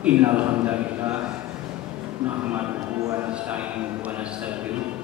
Innal hamdalillah nahmaduhu wa nasta'inuhu wa nastaghfiruh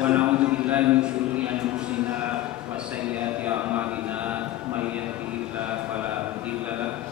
wa na'udzu billahi min shururi anfusina wa sayyiati a'malina may yahdihillahu fala mudilla lahu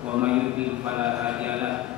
wa may yudlil fala hadiya lahu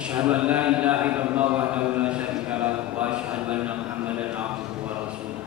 asyhadu an la ilaha illallah wahdahu la syarika lahu wa asyhadu anna Muhammadan 'abduhu wa rasuluh.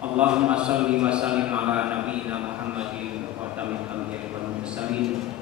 Allahumma shalli wa sallim ala nabiyyina Muhammadin wa khatamil anbiya'i wal mursalin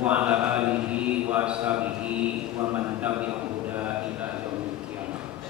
wa ala alihi wa ashabihi wa man tabi'ahu ila yaumil qiyamah.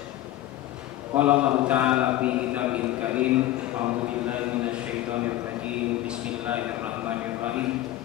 Qala Allah Ta'ala fi kitabil karim, a'udzu billahi minasyaitonir rajim. Bismillahirrahmanirrahim.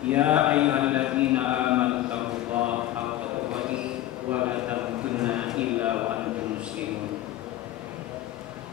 Ya ayyuhalladzina amanu taqullaha haqqa tuqatih wa la tamutunna illa wa antum muslimun.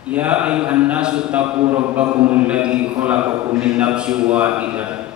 Ya ayyuhan nasu taqu rabbakumul ladzi khalaqakum min nafsin wahidah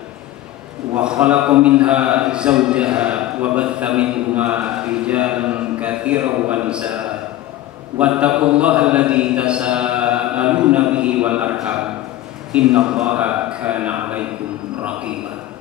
wa khalaqa minha zawjaha wa batha minhuma rijalan katsiran wa nisaa wattaqullaha alladzi tasaaluna bihi wal arham innallaha kana 'alaikum raqiba.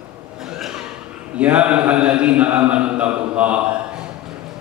Ya ayyuhalladzina amanu taqullaha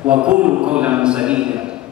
wa qulu qawlan sadida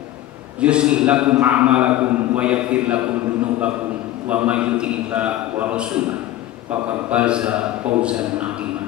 yuslih lakum a'malakum wa yaghfir lakum dhunubakum wa may yuti'illah wa rasulahu faqad faza fawzan 'azima.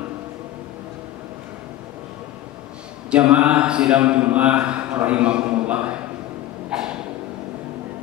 Jamaah sidang Jumat rahimakumullah,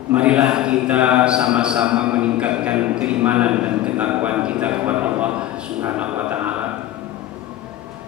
marilah kita sama-sama meningkatkan keimanan dan ketakwaan kita kepada Allah Subhanahu wa taala.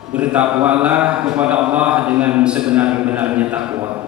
Bertakwalah kepada Allah dengan sebenar-benarnya takwa.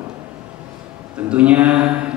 Tentunya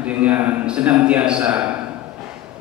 dengan senantiasa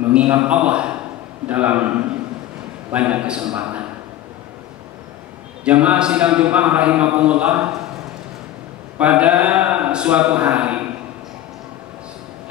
mengingat Allah dalam banyak kesempatan. Jamaah sidang Jumat rahimakumullah, pada suatu hari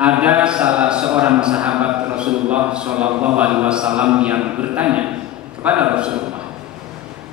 ada salah seorang sahabat Rasulullah Shallallahu Alaihi Wasallam yang bertanya kepada Rasulullah,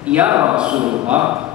ya Rasulullah,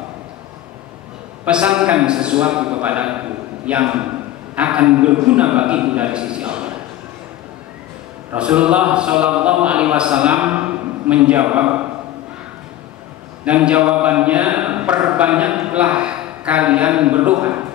pesankan sesuatu kepadaku yang akan berguna bagiku dari sisi Allah. Rasulullah Shallallahu Alaihi Wasallam menjawab, dan jawabannya, perbanyaklah kalian berdoa,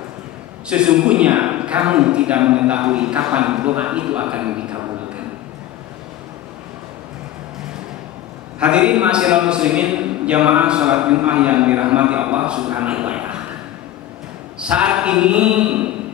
sesungguhnya kamu tidak mengetahui kapan doa itu akan dikabulkan. Hadirin ma'asyiral muslimin, jamaah salat Jumat yang dirahmati Allah Subhanahu wa taala. Saat ini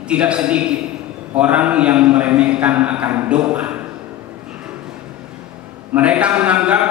tidak sedikit orang yang meremehkan akan doa. Mereka menganggap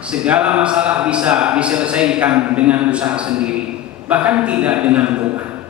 segala masalah bisa diselesaikan dengan usaha sendiri, bahkan tidak dengan doa.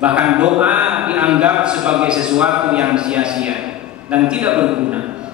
Bahkan doa dianggap sebagai sesuatu yang sia-sia dan tidak berguna,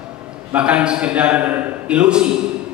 bahkan sekedar ilusi,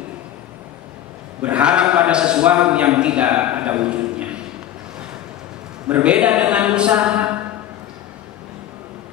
berharap pada sesuatu yang tidak ada wujudnya. Berbeda dengan usaha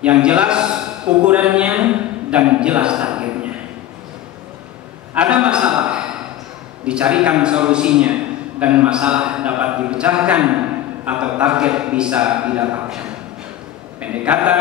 yang jelas ukurannya dan jelas targetnya. Ada masalah, dicarikan solusinya, dan masalah dapat dipecahkan atau target bisa didapatkan. Pendek kata,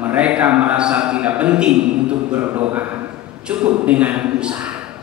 mereka merasa tidak penting untuk berdoa, cukup dengan usaha.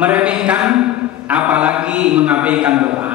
Meremehkan, apalagi mengabaikan doa,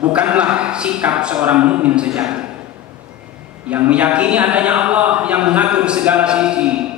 bukanlah sikap seorang mukmin sejati yang meyakini adanya Allah yang mengatur segala sisi,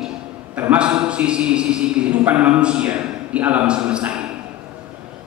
termasuk sisi-sisi kehidupan manusia di alam semesta ini.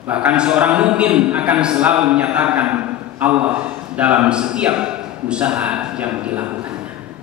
Bahkan seorang mukmin akan selalu menyatakan Allah dalam setiap usaha yang dilakukannya.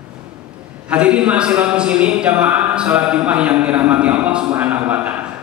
Hadirin ma'asyiral muslimin, jamaah salat Jumat yang dirahmati Allah Subhanahu wa taala.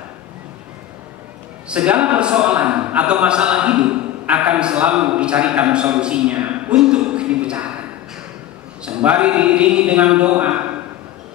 Segala persoalan atau masalah hidup akan selalu dicarikan solusinya untuk dipecahkan, sembari diiringi dengan doa.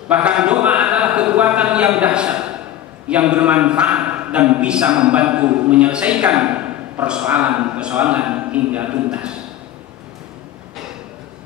Bahkan doa adalah kekuatan yang dahsyat, yang bermanfaat dan bisa membantu menyelesaikan persoalan-persoalan hingga tuntas.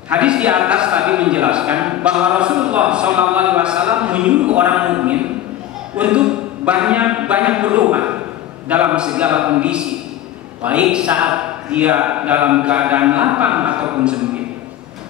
Hadis di atas tadi menjelaskan bahwa Rasulullah SAW menyuruh orang mukmin untuk banyak berdoa dalam segala kondisi, baik saat dia dalam keadaan lapang ataupun sempit.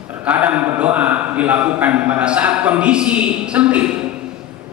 Terkadang berdoa dilakukan pada saat kondisi sempit,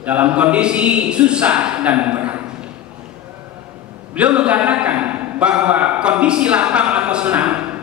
dalam kondisi susah dan berat. Beliau mengatakan bahwa kondisi lapang atau senang,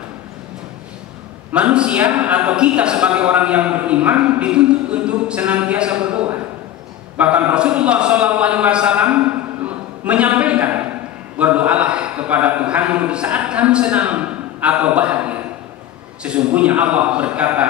manusia atau kita sebagai orang yang beriman dituntut untuk senantiasa berdoa. Bahkan Rasulullah SAW menyampaikan, berdoalah kepada Tuhanmu di saat kamu senang atau bahagia. Sesungguhnya Allah berkata,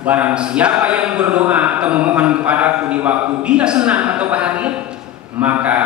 barang siapa yang berdoa atau memohon kepadaku di waktu dia senang atau bahagia, maka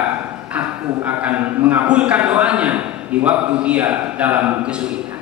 aku akan mengabulkan doanya di waktu dia dalam kesulitan.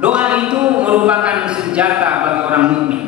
Doa itu merupakan senjata bagi orang mukmin,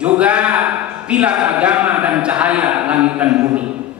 juga pilar agama dan cahaya langit dan bumi.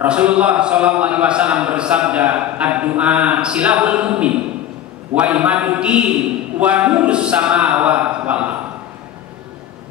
Rasulullah SAW bersabda, "Ad-du'a silahul mu'min, wa imaduddin, wa nurus samawati wal ardh."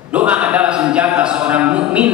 Doa adalah senjata seorang mukmin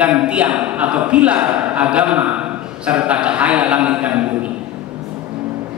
dan tiang atau pilar agama serta cahaya langit dan bumi.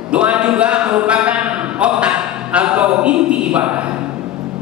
Doa juga merupakan otak atau inti ibadah.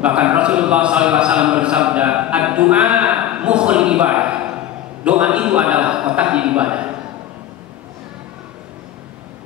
Bahkan Rasulullah SAW bersabda, "Ad-du'a mukhul ibadah." Doa itu adalah otaknya ibadah.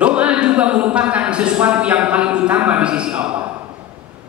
Doa juga merupakan sesuatu yang paling utama di sisi Allah.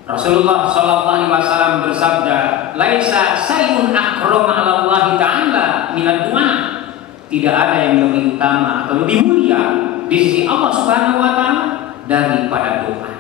Rasulullah SAW bersabda, "Laisa sayyun akrama 'ala Allah Ta'ala minad du'a." Tidak ada yang lebih utama atau lebih mulia di sisi Allah Subhanahu wa Ta'ala daripada doa.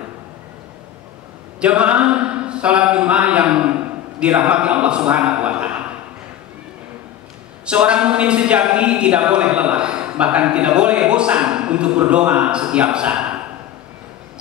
Jemaah salat Jumat yang dirahmati Allah Subhanahu wa Ta'ala, seorang mukmin sejati tidak boleh lelah, bahkan tidak boleh bosan untuk berdoa setiap saat.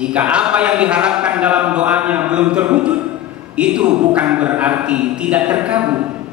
Jika apa yang diharapkan dalam doanya belum terwujud, itu bukan berarti tidak terkabul.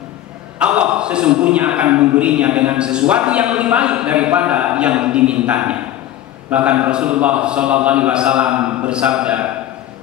Allah sesungguhnya akan memberinya dengan sesuatu yang lebih baik daripada yang dimintanya. Bahkan Rasulullah SAW bersabda,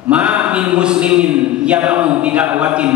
"Ma min muslimin yad'u bi da'watin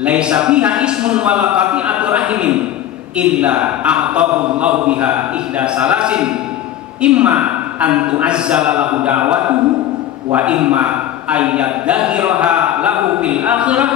laisa fiha ismun wala qati'atu rahimin illa a'tahu Allah biha ihda salasin, imma an tu'azzala lahu da'watuhu wa imma ayyadhiraha lahu fil akhirah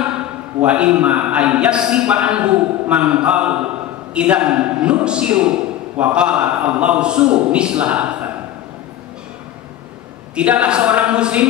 wa imma ayyasrifa anhu man qala idan nuksiru wa qala Allah su mislaha." Tidaklah seorang muslim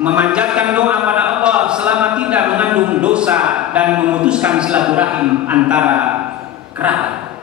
memanjatkan doa pada Allah selama tidak mengandung dosa dan memutuskan silaturahim antara kerabat,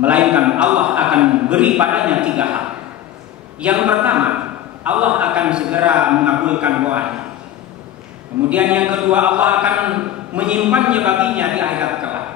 melainkan Allah akan beri padanya 3 hal. Yang pertama, Allah akan segera mengabulkan doanya. Kemudian yang kedua, Allah akan menyimpannya baginya di akhirat kelak.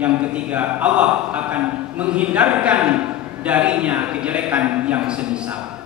Yang ketiga, Allah akan menghindarkan darinya kejelekan yang semisal.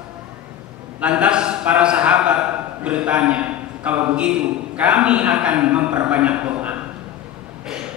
Lantas para sahabat bertanya, "Kalau begitu kami akan memperbanyak doa."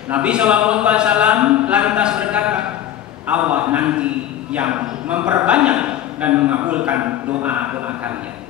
Nabi SAW lantas berkata, "Allah nanti yang memperbanyak dan mengabulkan doa-doa kalian."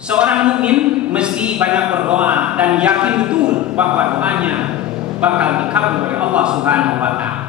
Seorang mukmin mesti banyak berdoa dan yakin betul bahwa doanya bakal dikabul oleh Allah Subhanahu wa Ta'ala.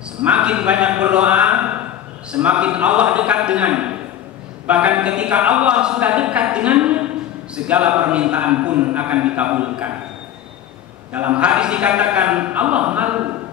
Semakin banyak berdoa, semakin Allah dekat dengannya. Bahkan ketika Allah sudah dekat dengannya, segala permintaan pun akan dikabulkan. Dalam hadis dikatakan, Allah malu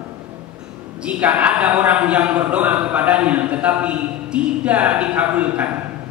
jika ada orang yang berdoa kepadanya tetapi tidak dikabulkan.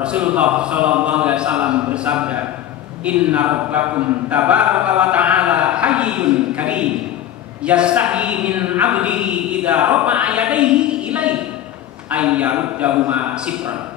Rasulullah SAW bersabda, "Inna rabbakum tabaraka wa ta'ala hayyun karim, yastahi min 'abdihi idza rafa'a yadayhi ilaihi ay yaruddahuma sifran."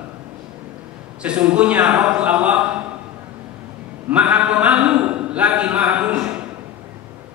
Sesungguhnya Rabb Allah Maha Pemalu lagi Maha Mulia.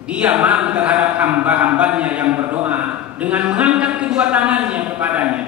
Dia malu terhadap hamba-hambanya yang berdoa dengan mengangkat kedua tangannya kepadanya,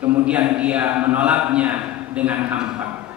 kemudian dia menolaknya dengan hampa.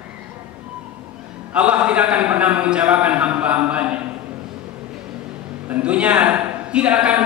Allah tidak akan pernah mengecewakan hamba-hambanya. Tentunya tidak akan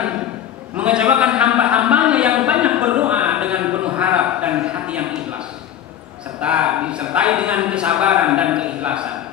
mengecewakan hamba-hambanya yang banyak berdoa dengan penuh harap dan hati yang ikhlas, serta disertai dengan kesabaran dan keikhlasan.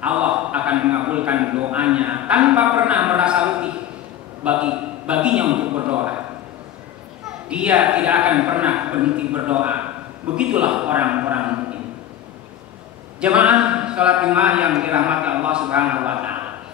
Allah akan mengabulkan doanya tanpa pernah merasa letih baginya untuk berdoa. Dia tidak akan pernah berhenti berdoa. Begitulah orang-orang mukmin. Jemaah salat Jumat yang dirahmati Allah Subhanahu wa Ta'ala.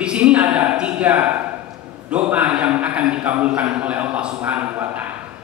Di sini ada 3 doa yang akan dikabulkan oleh Allah Subhanahu wa Ta'ala.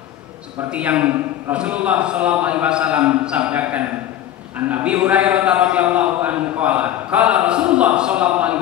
Seperti yang Rasulullah SAW sabdakan, an Abi Hurairah radhiyallahu anhu qala Rasulullah SAW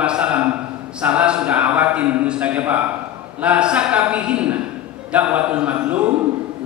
salah sudah awatin mustajabah la syakka fihinna da'watul madlum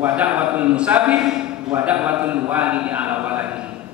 wa da'watul musafir wa da'watul walidi ala waladihi.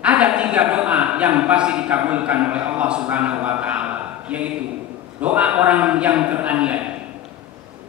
Ada 3 doa yang pasti dikabulkan oleh Allah Subhanahu wa taala, yaitu doa orang yang teraniaya.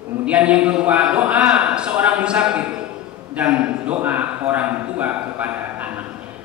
Kemudian yang kedua, doa seorang musafir, dan doa orang tua kepada anaknya.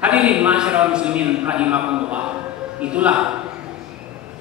Hadirin ma'asyiral muslimin rahimakumullah. Itulah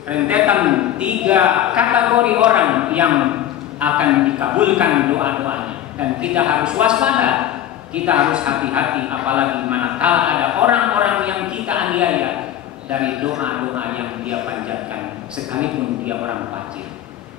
rentetan 3 kategori orang yang akan dikabulkan doa-doanya, dan kita harus waspada, kita harus hati-hati, apalagi manakala ada orang-orang yang kita aniaya dari doa-doa yang dia panjatkan, sekalipun dia orang fajir.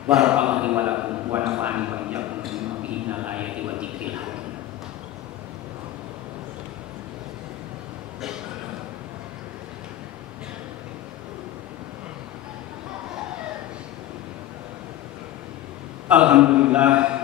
Barakallahu wa lakum wa nafa'ani wa iyyakum bima fihi minal ayati wa dzikril hakim.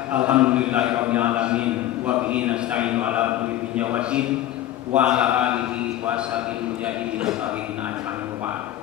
Alhamdulillahirabbil alamin wa bihi nasta'inu ala kulli bijawatin wa ala alihi wa sahbihi mujahidin sabirin ajmain wa.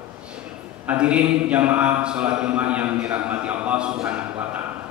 Hadirin jamaah sholat Jumat yang dirahmati Allah Subhanahu wa taala.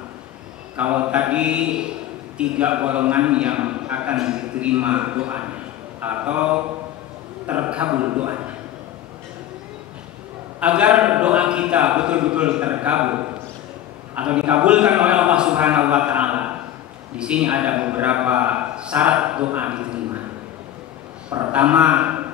Kalau tadi 3 golongan yang akan diterima doanya atau terkabul doanya. Agar doa kita betul-betul terkabul atau dikabulkan oleh Allah Subhanahu wa taala, di sini ada beberapa syarat doa diterima. Pertama,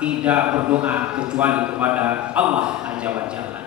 tidak berdoa kecuali kepada Allah Azza wa Jalla.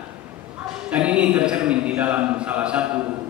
Dan ini tercermin di dalam salah satu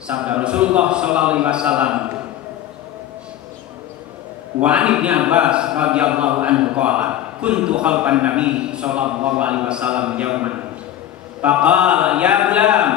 sabda Rasulullah sallallahu alaihi wasallam. Wa an Ibnu Abbas radhiyallahu anhu qala, kuntu khalfan Nabi sallallahu alaihi wasallam yauman. Faqala ya gulam,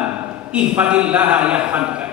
ihfadillah yahfadka.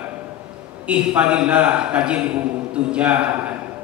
Ihfadillah tajidhu tujahaka.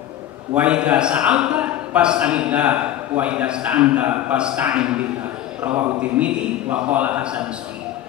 Wa idza sa'alta fas'alillah wa idza sta'anta fasta'in billah. Rawahu Tirmidzi wa qala hasan shahih.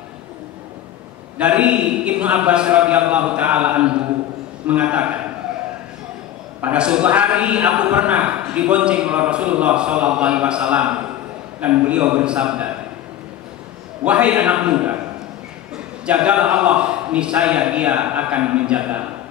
Dari Ibnu Abbas radhiyallahu taala anhu mengatakan, pada suatu hari aku pernah dibonceng oleh Rasulullah sallallahu alaihi wasallam, dan beliau bersabda, wahai anak muda, jagalah Allah, niscaya Dia akan menjaga.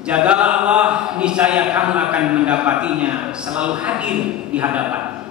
Jagalah Allah, niscaya kamu akan mendapatinya selalu hadir di hadapan.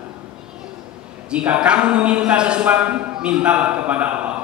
Jika kamu meminta sesuatu, mintalah kepada Allah.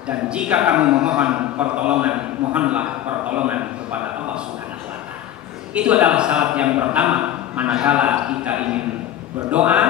Dan jika kamu memohon pertolongan, mohonlah pertolongan kepada Allah Subhanahu wa taala. Itu adalah syarat yang pertama manakala kita ingin berdoa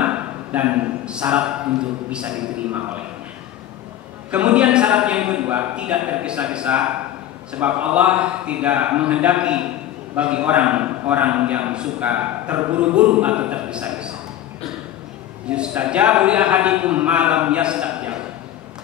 dan syarat untuk bisa diterima olehnya. Kemudian syarat yang kedua, tidak tergesa-gesa, sebab Allah tidak menghendaki bagi orang-orang yang suka terburu-buru atau tergesa-gesa. Yustajabu li ahadikum ma lam yastajab.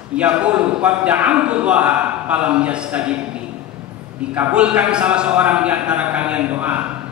Yaqulu qad da'awtullaha falam yastajib li. Dikabulkan salah seorang di antara kalian doa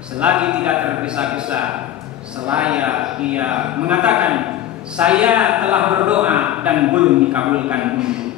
selagi tidak tergesa-gesa, selaya dia mengatakan saya telah berdoa dan belum dikabulkan untuk.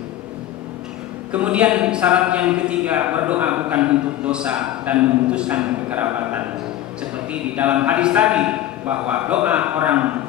Kemudian syarat yang ketiga, berdoa bukan untuk dosa dan memutuskan kekerabatan. Seperti di dalam hadis tadi, bahwa doa orang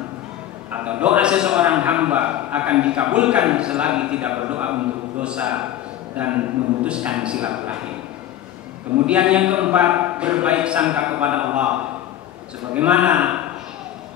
atau doa seseorang hamba akan dikabulkan selagi tidak berdoa untuk dosa dan memutuskan silaturahim. Kemudian yang keempat, berbaik sangka kepada Allah. Sebagaimana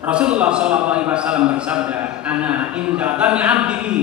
Rasulullah SAW bersabda, ana inda dzanni abdi,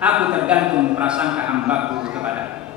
aku tergantung prasangka hambaku kepada.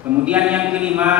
Kemudian yang kelima,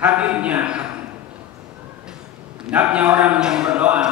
hadirnya hati. Hendaknya orang yang berdoa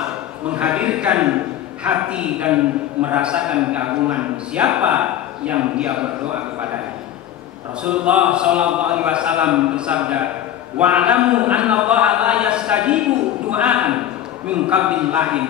menghadirkan hati dan merasakan keagungan siapa yang dia berdoa kepadanya. Rasulullah SAW bersabda, wa'lamu anna Allah la yastajibu du'aan min qalbin lahin.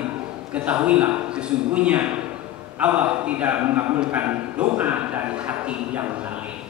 Ketahuilah sesungguhnya Allah tidak mengabulkan doa dari hati yang lalai.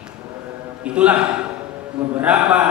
Itulah beberapa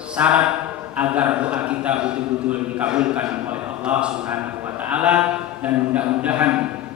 syarat agar doa kita betul-betul dikabulkan oleh Allah Subhanahu wa taala, dan mudah-mudahan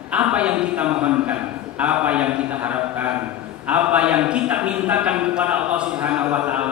apa yang kita mohonkan, apa yang kita harapkan, apa yang kita mintakan kepada Allah Subhanahu wa taala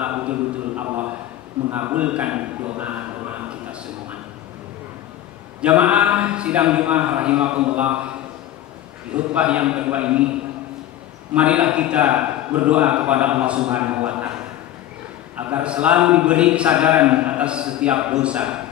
mengabulkan doa-doa kita semua. Jamaah sidang Jumat rahimakumullah, di khutbah yang kedua ini marilah kita berdoa kepada Allah Subhanahu wa taala agar selalu diberi kesadaran atas setiap dosa,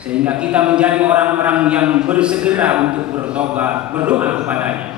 sehingga kita menjadi orang-orang yang bersegera untuk bertobat, berdoa kepadanya.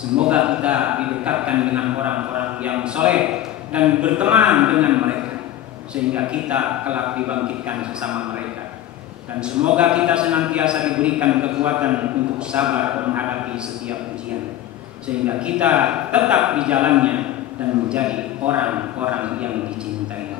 Semoga kita didekatkan dengan orang-orang yang soleh dan berteman dengan mereka, sehingga kita kelak dibangkitkan sesama mereka. Dan semoga kita senantiasa diberikan kekuatan untuk sabar menghadapi setiap ujian, sehingga kita tetap di jalannya dan menjadi orang-orang yang dicintai.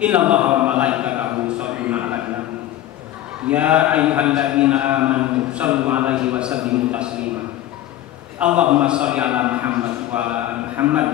Innallaha wa malaikatahu yusholluna 'alan nabi. Ya ayyuhalladzina amanu shallu 'alaihi wa sallimu taslima. Allahumma shalli 'ala Muhammad wa 'ala ali Muhammad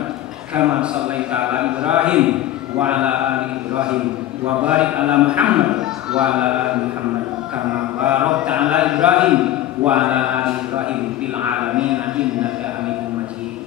kama shallaita 'ala Ibrahim wa 'ala ali Ibrahim wa barik 'ala Muhammad wa 'ala ali Muhammad kama barakta 'ala Ibrahim wa 'ala ali Ibrahim fil 'alamin innaka Hamidum Majid.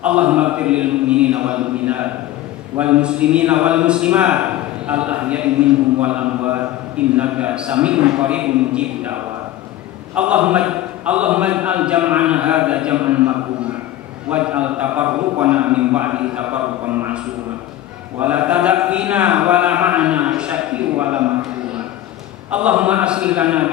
Allahumma ighfir lil mu'minina wal mu'minat wal muslimina wal muslimat al ahya'i minhum wal amwat innaka sami'un qaribun mujib da'wat. Allahumma ij'al jam'ana hadza jam'an marhuma waj'al tafarruqana min ba'di tafarruqan ma'suma wa la tada' fina wa la ma'ana syaqi wa la mahzuma. Allahumma aslih lana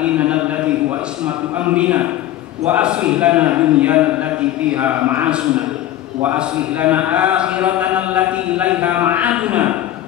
dinana alladhi huwa ismatu amrina wa aslih lana dunyana allati fiha ma'asuna wa aslih lana akhiratana allati ilaiha ma'aduna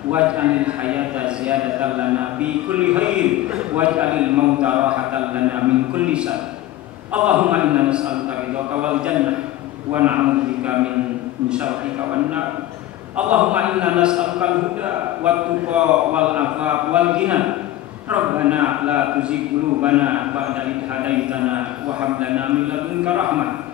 waj'alil hayata ziyadatan lana fi kulli khair waj'alil mauta rahatan lana min kulli syarr. Allahumma inna nas'aluka ridhaka wal jannah wa na'udzubika min syarrika wan nar. Allahumma inna nas'aluka al-huda wat tuqa wal afaf wal ghina. Rabbana la tuzigh qulubana ba'da idh hadaitana wa hab lana min ladunka rahmah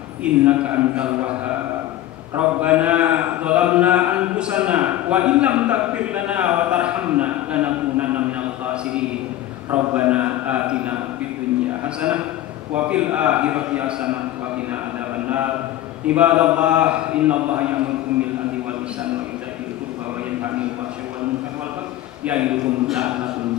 innaka antal wahhab. Rabbana zalamna anfusana wa illam taghfir lana wa tarhamna lanakunanna minal khasirin. Rabbana atina fid dunya hasanah wa fil akhirati hasanah wa qina adzabannar. Ibadallah, innallaha ya'murukum bil adli wal ihsani wa ita'i dzil qurba wa yanha 'anil fahsya'i wal munkari wal baghi ya'idukum la'allakum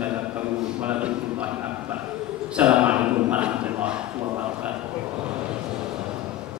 tadhakkarun wa la dzikrullahi akbar. Assalamualaikum warahmatullahi wabarakatuh.